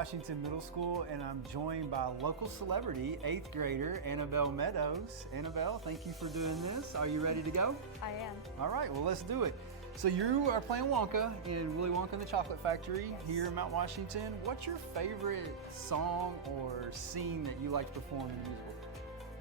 Washington Middle School, and I'm joined by local celebrity, 8th grader Annabelle Meadows. Annabelle, thank you for doing this. Are you ready to go? I am. All right, well, let's do it. So you are playing Wonka in Willy Wonka and the Chocolate Factory here in Mount Washington. What's your favorite song or scene that you like to perform in the musical?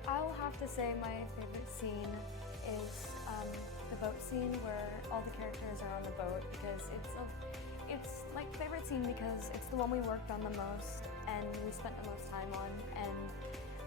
I will have to say my favorite scene is the boat scene where all the characters are on the boat, because it's my favorite scene because it's the one we worked on the most and we spent the most time on, and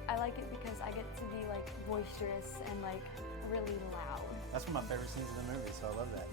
I like it because I get to be like boisterous and like really loud. That's one of my favorite scenes in the movie, so I love that.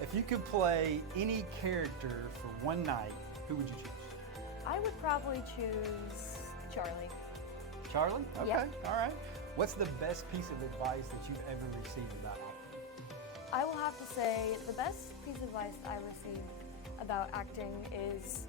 If you could play any character for one night, who would you choose? I would probably choose Charlie. Charlie? Okay, Yeah. All right. What's the best piece of advice that you've ever received about acting? I will have to say the best piece of advice I received about acting is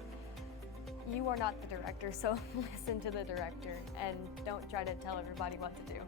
you are not the director, so listen to the director and don't try to tell everybody what to do.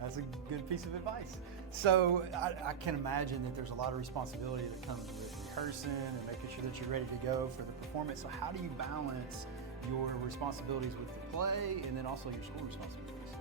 That's a good piece of advice. So I can imagine that there's a lot of responsibility that comes with rehearsing and making sure that you're ready to go for the performance. So how do you balance your responsibilities with the play and then also your school responsibilities?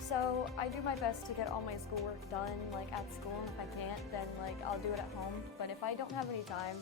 So I do my best to get all my schoolwork done like at school, and if I can't, then like I'll do it at home. But if I don't have any time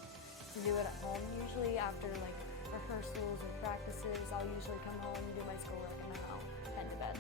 to do it at home, usually after like rehearsals or practices, I'll usually come home, do my schoolwork, and then I'll head to bed.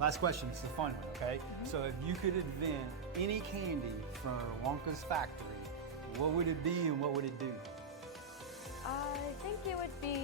Last question, it's a fun one, okay? So if you could invent any candy from Wonka's factory, what would it be and what would it do? I think it would be,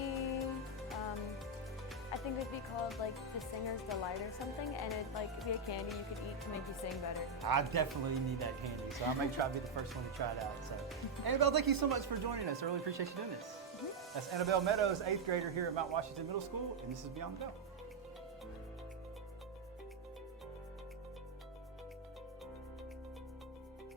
called like the Singer's Delight or something, and it'd like be a candy you could eat to make you sing better. I definitely need that candy, so I'll make sure I be the first one to try it out. So, Annabelle, thank you so much for joining us. I really appreciate you doing this. That's Annabelle Meadows, 8th grader here at Mount Washington Middle School, and this is Beyond the Bell.